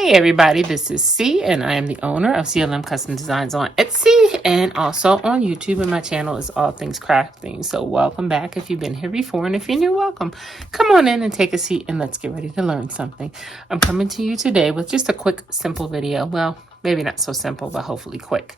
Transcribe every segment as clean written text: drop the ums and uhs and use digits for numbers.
Hey everybody, this is C and I am the owner of CLM Custom Designs on Etsy and also on YouTube, and my channel is All Things Crafting. So welcome back if you've been here before, and if you're new, welcome. Come on in and take a seat and let's get ready to learn something. I'm coming to you today with just a quick, simple video. Well, maybe not so simple, but hopefully quick.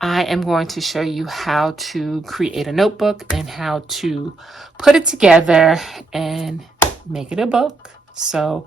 I am going to show you how to create a notebook and how to put it together and make it a book. So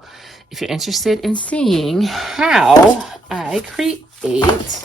if you're interested in seeing how I create this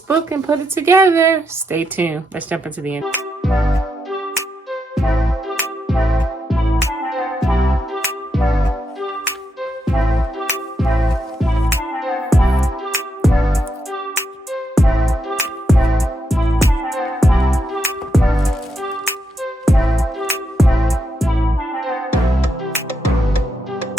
book and put it together, stay tuned. Let's jump into the end.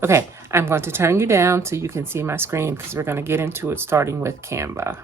Okay, I'm going to turn you down so you can see my screen because we're going to get into it starting with Canva.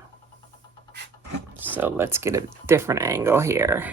So let's get a different angle here.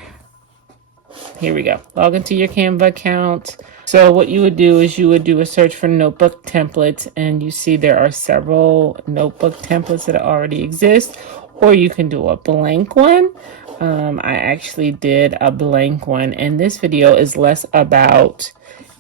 Here we go. Log into your Canva account. So what you would do is you would do a search for notebook templates, and you see there are several notebook templates that already exist, or you can do a blank one. I actually did a blank one, and this video is less about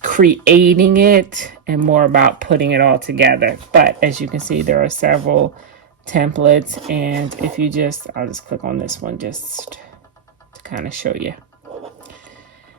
creating it and more about putting it all together. But as you can see, there are several templates, and if you I'll just click on this one just to kind of show you.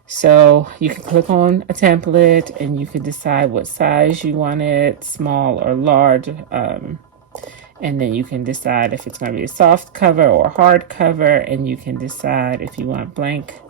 So you can click on a template and you can decide what size you want it, small or large, and then you can decide if it's going to be a soft cover or hard cover, and you can decide if you want blank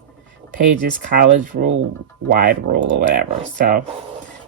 pages, college rule, wide rule, or whatever. So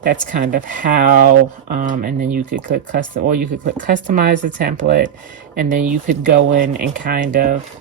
that's kind of how, and then you could click custom, or you could click customize the template, and then you could go in and kind of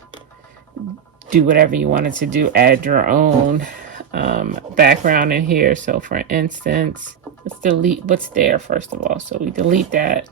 do whatever you wanted to do, add your own background in here. So for instance, let's delete what's there first of all. So we delete that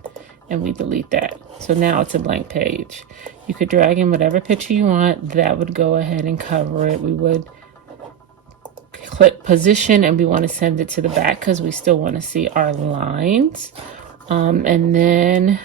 and we delete that. So now it's a blank page. You could drag in whatever picture you want. That would go ahead and cover it. We would click position and we want to send it to the back because we still want to see our lines. And then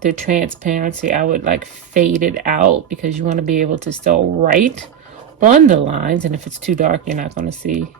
the transparency, I would like fade it out because you want to be able to still write on the lines, and if it's too dark you're not going to see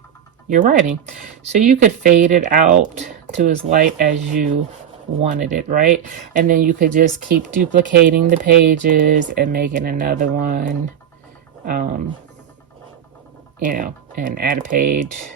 your writing. So you could fade it out to as light as you wanted it, right? And then you could just keep duplicating the pages and making another one, you know, and add a page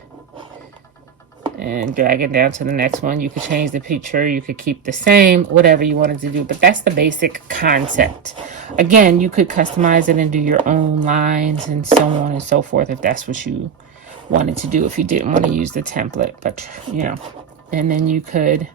and drag it down to the next one. You could change the picture, you could keep the same, whatever you wanted to do, but that's the basic concept. Again, you could customize it and do your own lines and so on and so forth if that's what you wanted to do, if you didn't want to use the template. But you know, and then you could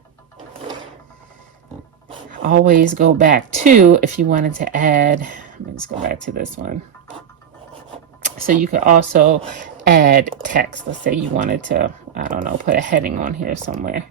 always go back to, if you wanted to add, let me just go back to this one. So you could also add text. Let's say you wanted to, I don't know, put a heading on here somewhere.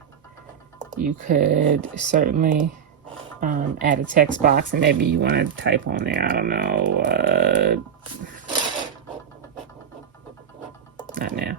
You could certainly add a text box, and maybe you want to type on there, I don't know, not now.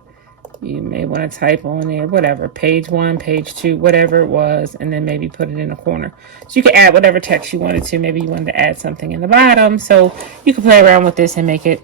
You may want to type on there, whatever, page 1, page 2, whatever it was, and then maybe put it in a corner. So you could add whatever text you wanted to. Maybe you wanted to add something in the bottom. So you could play around with this and make it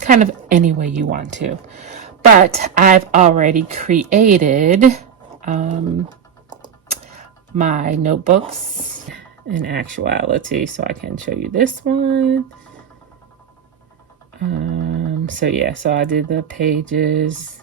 kind of any way you want to. But I've already created my notebooks in actuality, so I can show you this one. So yeah, so I did the pages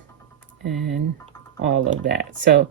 and all of that. So,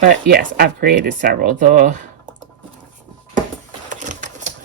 but yes, I've created several.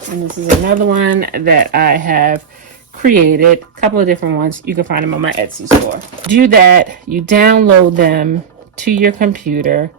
And this is another one that I have created, a couple of different ones. You can find them on my Etsy store. Do that, you download them to your computer,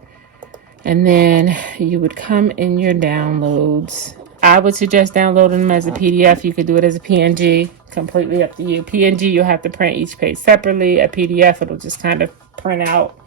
and then you would come in your downloads. I would suggest downloading them as a PDF. You could do it as a PNG, completely up to you. PNG, you'll have to print each page separately. A PDF, it'll just kind of print out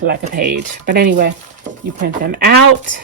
like a page. But anyway, you print them out.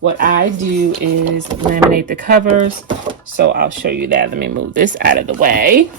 What I do is laminate the covers. So I'll show you that. Let me move this out of the way.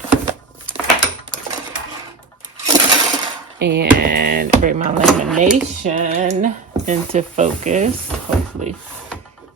and bring my lamination into focus. Hopefully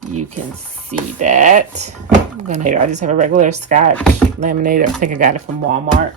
you can see that. I just have a regular Scotch laminator. I think I got it from Walmart.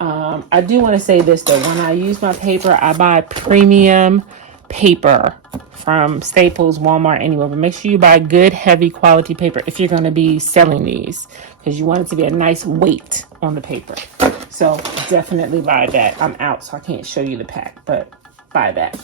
I do want to say this though, when I use my paper, I buy premium paper from Staples, Walmart, anywhere, but make sure you buy good, heavy quality paper if you're going to be selling these, because you want it to be a nice weight on the paper. So definitely buy that. I'm out, so I can't show you the pack, but buy that.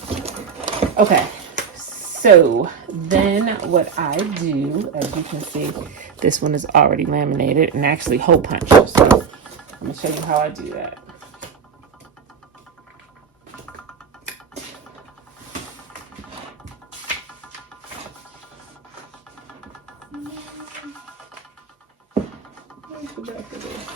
Okay, so then what I do, as you can see, this one is already laminated and actually hole punched. So I'm going to show you how I do that.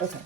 Okay,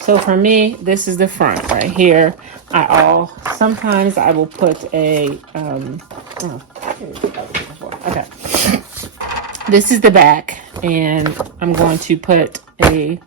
so for me, this is the front right here. Sometimes I will put a okay. This is the back, and I'm going to put a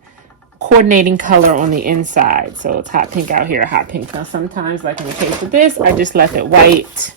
coordinating color on the inside. So it's hot pink out here, hot pink. Now sometimes, like in the case of this, I just left it white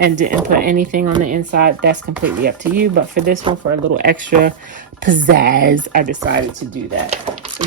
and didn't put anything on the inside. That's completely up to you, but for this one, for a little extra pizzazz, I decided to do that.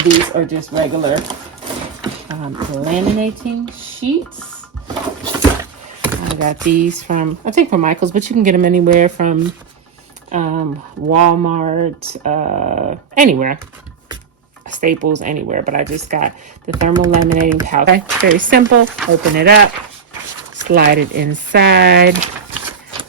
These are just regular laminating sheets. I got these from, I think from Michael's, but you can get them anywhere, from Walmart, anywhere, Staples, anywhere. But I just got the thermal laminating pouch. Okay, very simple. Open it up, slide it inside,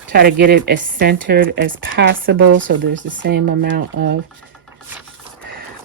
try to get it as centered as possible so there's the same amount of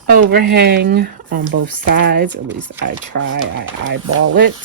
overhang on both sides. At least I try. I eyeball it.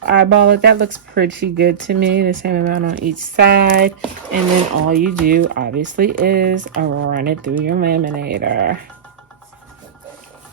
That looks pretty good to me. The same amount on each side. And then all you do, obviously, is run it through your laminator.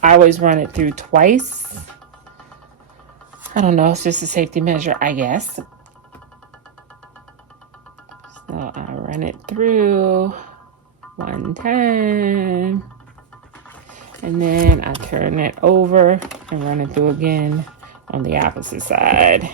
I always run it through twice. I don't know. It's just a safety measure, I guess. So I run it through one time. And then I turn it over and run it through again on the opposite side.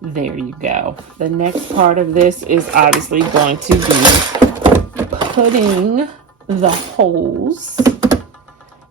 There you go. The next part of this is obviously going to be putting the holes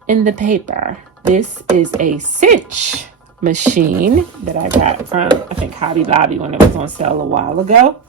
in the paper. This is a Cinch Machine that I got from, I think, Hobby Lobby when it was on sale a while ago.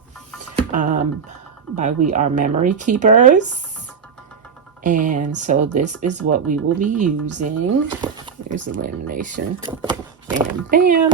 By We Are Memory Keepers. And so this is what we will be using. Here's the lamination. Bam, bam.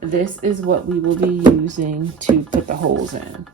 This is what we will be using to put the holes in.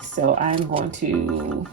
So I'm going to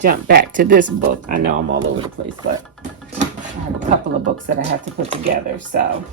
jump back to this book. I know I'm all over the place, but I have a couple of books that I have to put together. So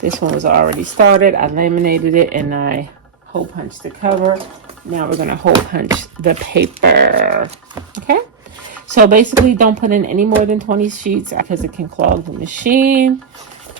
this one was already started. I laminated it and I hole punched the cover. Now we're going to hole punch the paper. Okay? So basically, don't put in any more than 20 sheets because it can clog the machine.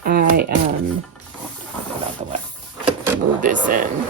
I'll get out the way. Move this in.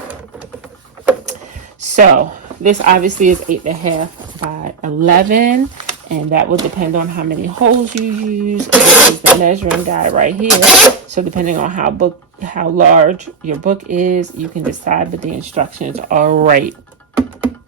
So this obviously is 8.5 by 11. And that will depend on how many holes you use. This is the measuring guide right here. So depending on how large your book is, you can decide, but the instructions are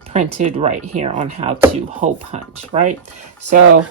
printed right here on how to hole punch, right? So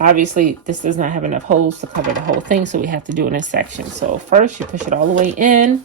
obviously this does not have enough holes to cover the whole thing, so we have to do it in sections. So first you push it all the way in.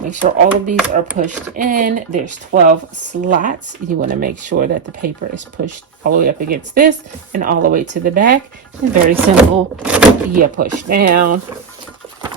Make sure all of these are pushed in. There's 12 slots. You want to make sure that the paper is pushed all the way up against this and all the way to the back. And very simple. You push down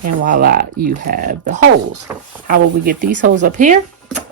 and voila, you have the holes. How will we get these holes up here?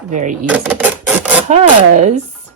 Very easy. Because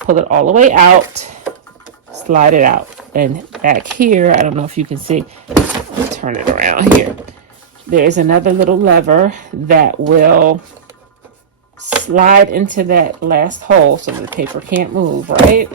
pull it all the way out, slide it out. And back here, I don't know if you can see, I'll turn it around here. There's another little lever that will slide into that last hole so the paper can't move, right?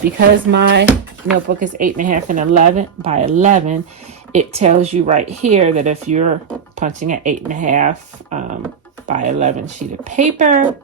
Because my notebook is 8.5 and 11 by 11, it tells you right here that if you're punching an 8.5 by 11 sheet of paper,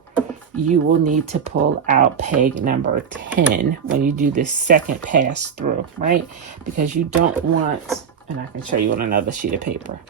you will need to pull out peg number 10 when you do this second pass through, right? Because you don't want, and I can show you on another sheet of paper,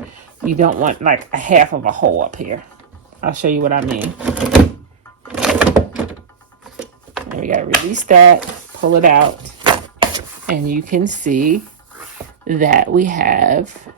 you don't want like a half of a hole up here. I'll show you what I mean. And we gotta release that, pull it out, and you can see that we have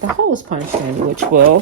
the holes punched in, which will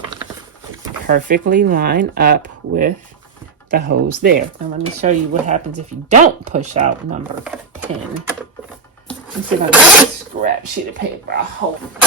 perfectly line up with the holes there. Now let me show you what happens if you don't push out number 10. Let's see if I can scrap sheet of paper. I'll hold it.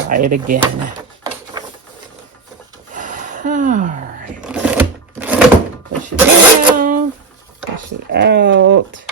Try it again. Alright. Push it down. Push it out.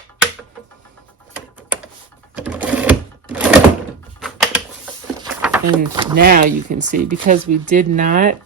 And now you can see, because we did not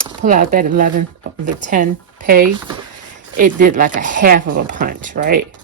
pull out that 10 peg, it did like a half of a punch, right?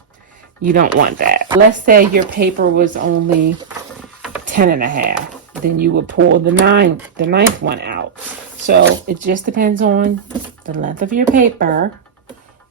You don't want that. Let's say your paper was only 10.5, then you would pull the ninth one out. So it just depends on the length of your paper,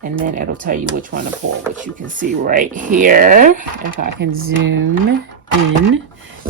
and then it'll tell you which one to pull, which you can see right here. If I can zoom in,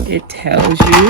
it tells you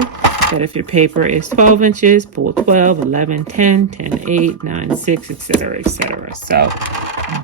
that if your paper is 12 inches, pull 12, 11, 10, 10, 8, 9, 6, etc., etc. So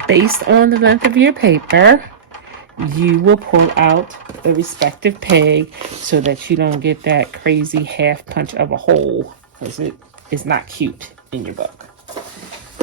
based on the length of your paper, you will pull out the respective peg so that you don't get that crazy half punch of a hole, because it is not cute in your book.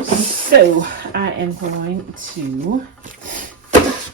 So I am going to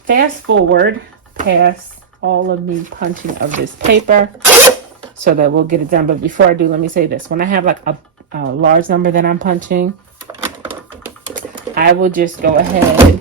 fast forward past all of the punching of this paper so that we'll get it done. But before I do, let me say this. When I have like a large number that I'm punching, I will just go ahead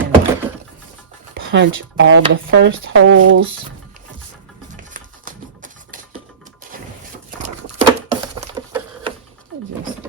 and punch all the first holes. Just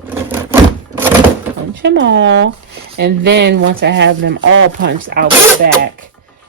punch them all. And then once I have them all punched, I'll go back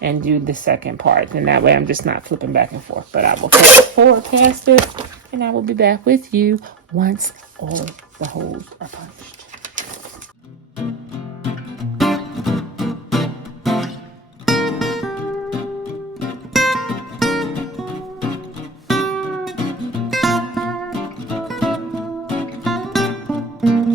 and do the second part. And that way I'm just not flipping back and forth. But I will fast forward past it, and I will be back with you once all the holes are punched.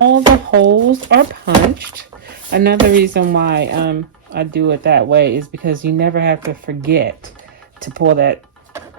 All the holes are punched. Another reason why I do it that way is because you never have to forget to pull that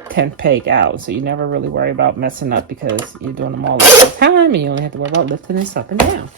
10th peg out. So you never really worry about messing up because you're doing them all at the time, and you only have to worry about lifting this up and down.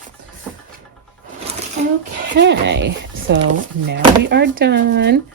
Okay, so now we are done.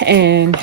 And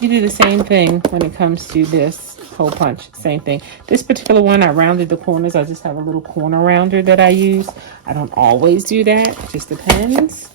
you do the same thing when it comes to this hole punch. Same thing. This particular one, I rounded the corners. I just have a little corner rounder that I use. I don't always do that. It just depends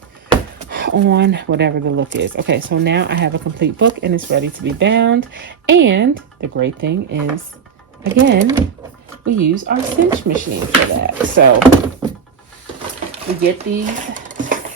on whatever the look is. Okay, so now I have a complete book and it's ready to be bound. And the great thing is, again, we use our cinch machine for that. So we get these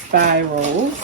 spirals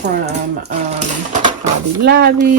from Hobby Lobby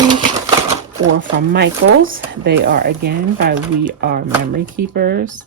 or from Michael's. They are, again, by We Are Memory Keepers,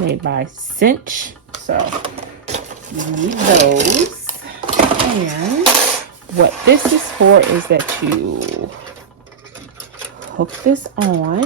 made by Cinch. So you need those. And what this is for is that you hook this on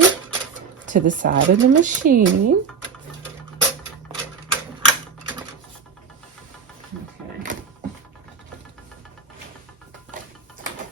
to the side of the machine.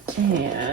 Okay.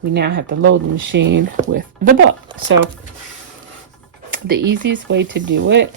And we now have to load the machine with the book. So the easiest way to do it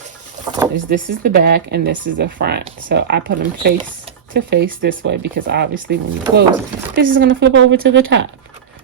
is this is the back and this is the front. So I put them face to face this way because obviously when you close, this is going to flip over to the top.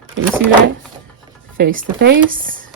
Can you see that? Face to face.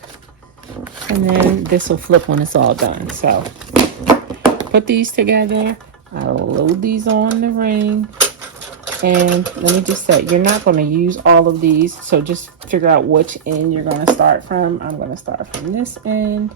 And then this will flip when it's all done. So put these together. I'll load these on the ring. And let me just say, you're not going to use all of these. So just figure out which end you're going to start from. I'm going to start from this end.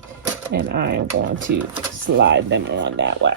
And I am going to slide them on that way.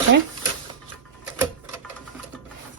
Okay?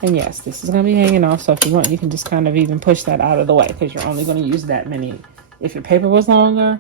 And yes, this is going to be hanging off. So if you want, you can just kind of even push that out of the way. Because you're only going to use that many. If your paper was longer,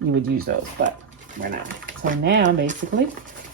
you would use those. But we're not. So now, basically,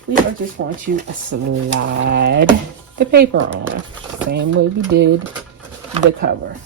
we are just going to slide the paper on. Same way we did the cover.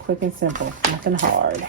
Quick and simple. Nothing hard.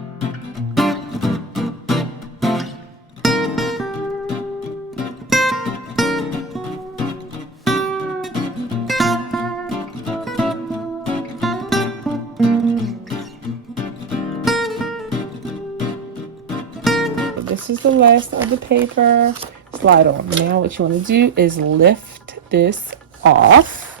This is the last of the paper. Slide on. Now what you want to do is lift this off.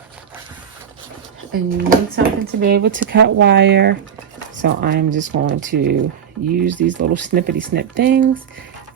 And you need something to be able to cut wire. So I'm just going to use these little snippety snip things.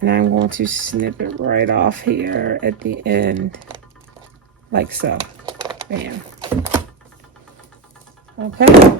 And I'm going to snip it right off here at the end. Like so. Bam. Okay.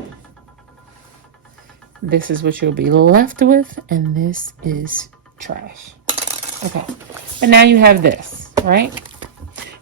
This is what you'll be left with. And this is trash. Okay, but now you have this, right?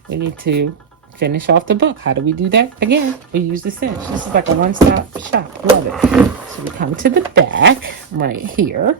We need to finish off the book. How do we do that? Again, we use the cinch. This is like a one-stop shop. Love it. So we come to the back right here,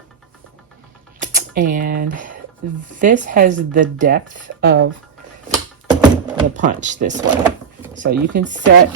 and this has the depth of the punch this way. So you can set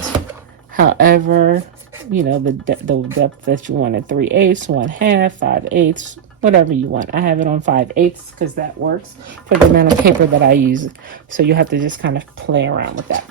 however, you know, the depth that you want at 3/8, 1/2, 5/8, whatever you want. I have it on 5/8 because that works for the amount of paper that I use. So you have to just kind of play around with that.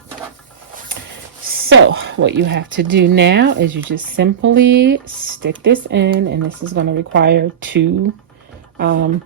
So what you have to do now is you just simply stick this in, and this is going to require 2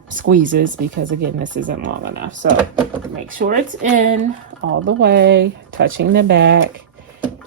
squeezes because again, this isn't long enough. So make sure it's in all the way, touching the back,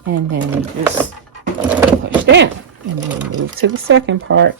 and then you just push down, and then move to the second part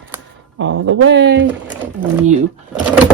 all the way, and you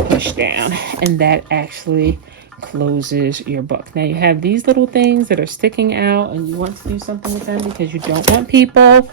push down, and that actually closes your book. Now you have these little things that are sticking out, and you want to do something with them because you don't want people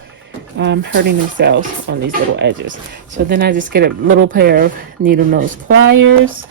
hurting themselves on these little edges. So then I just get a little pair of needle nose pliers,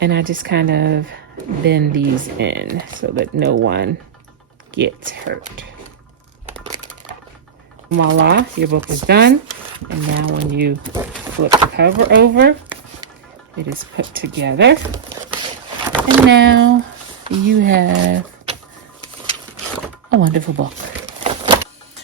and I just kind of bend these in so that no one gets hurt. Voila, your book is done. And now when you flip the cover over, it is put together. And now you have a wonderful book.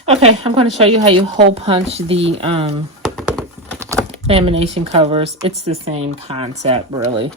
Okay, I'm going to show you how you hole punch the lamination covers. It's the same concept, really.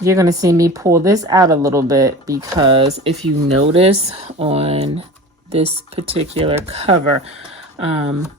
You're going to see me pull this out a little bit because if you notice on this particular cover, the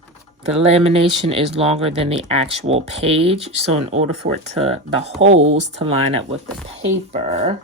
lamination is longer than the actual page. So in order for it to, the holes to line up with the paper,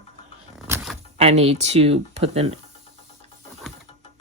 I need to put them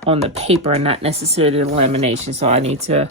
on the paper and not necessarily the lamination. So I need to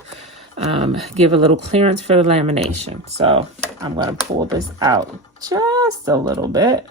give a little clearance for the lamination. So I'm going to pull this out just a little bit.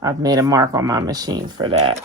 I've made a mark on my machine for that.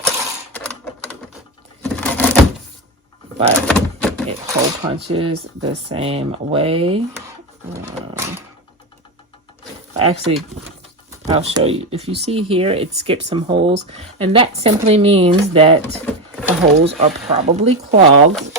But it hole punches the same way. Actually, I'll show you. If you see here, it skips some holes. And that simply means that the holes are probably clogged.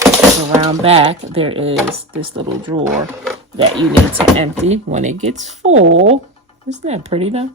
Around back, there is this little drawer that you need to empty when it gets full. Isn't that pretty though?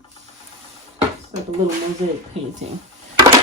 It's like a little mosaic painting.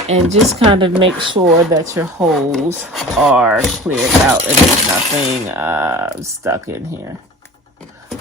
And just kind of make sure that your holes are cleared out and there's nothing stuck in here.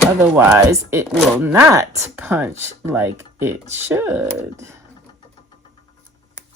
Otherwise, it will not punch like it should.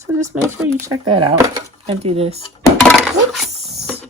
So just make sure you check that out. Empty this. Whoops.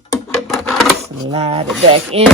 Slide it back in.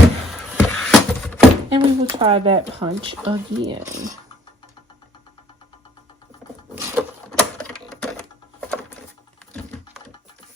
And we will try that punch again.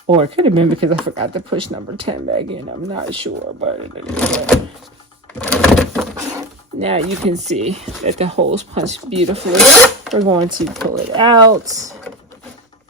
Or it could have been because I forgot to push number 10 back in. I'm not sure, but now you can see that the holes punch beautifully. We're going to pull it out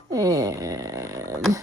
and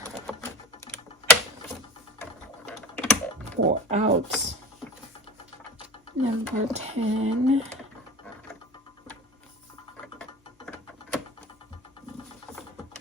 pour out number 10.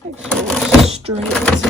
Make sure it's straight.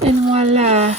And voila.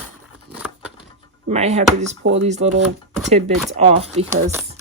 You might have to just pull these little tidbits off because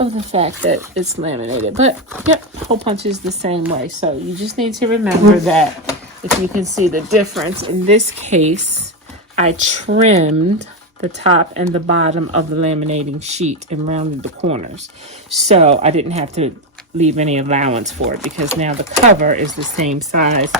of the fact that it's laminated. But yep, hole punch is the same way. So you just need to remember that if you can see the difference. In this case, I trimmed the top and the bottom of the laminating sheet and rounded the corners. So I didn't have to leave any allowance for it because now the cover is the same size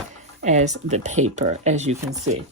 as the paper, as you can see.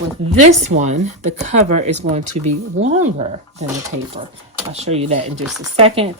With this one, the cover is going to be longer than the paper. I'll show you that in just a second.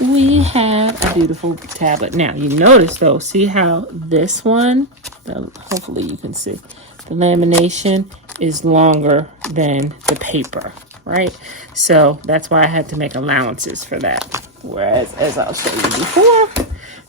We have a beautiful tablet. Now, you notice though, see how this one, hopefully you can see, the lamination is longer than the paper, right? So that's why I had to make allowances for that. Whereas, as I'll show you before,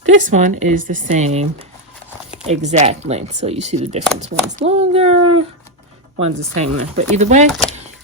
this one is the same exact length. So you see the difference. One's longer, one's the same length. But either way,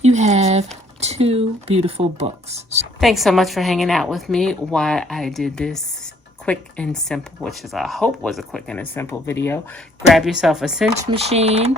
you have two beautiful books. Thanks so much for hanging out with me while I did this quick and simple, which is I hope was a quick and a simple video. Grab yourself a Cinch Machine,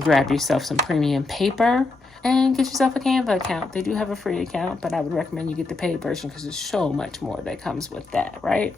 grab yourself some premium paper, and get yourself a Canva account. They do have a free account, but I would recommend you get the paid version because there's so much more that comes with that, right?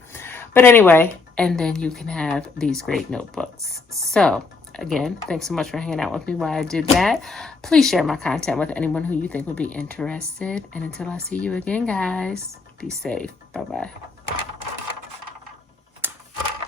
But anyway, and then you can have these great notebooks. So again, thanks so much for hanging out with me while I did that. Please share my content with anyone who you think would be interested. And until I see you again, guys, be safe. Bye-bye.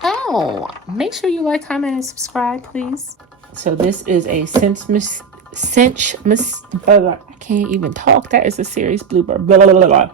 Oh, make sure you like, comment, and subscribe, please. So this is a I can't even talk. That is a serious blooper. Blah, blah, blah, blah.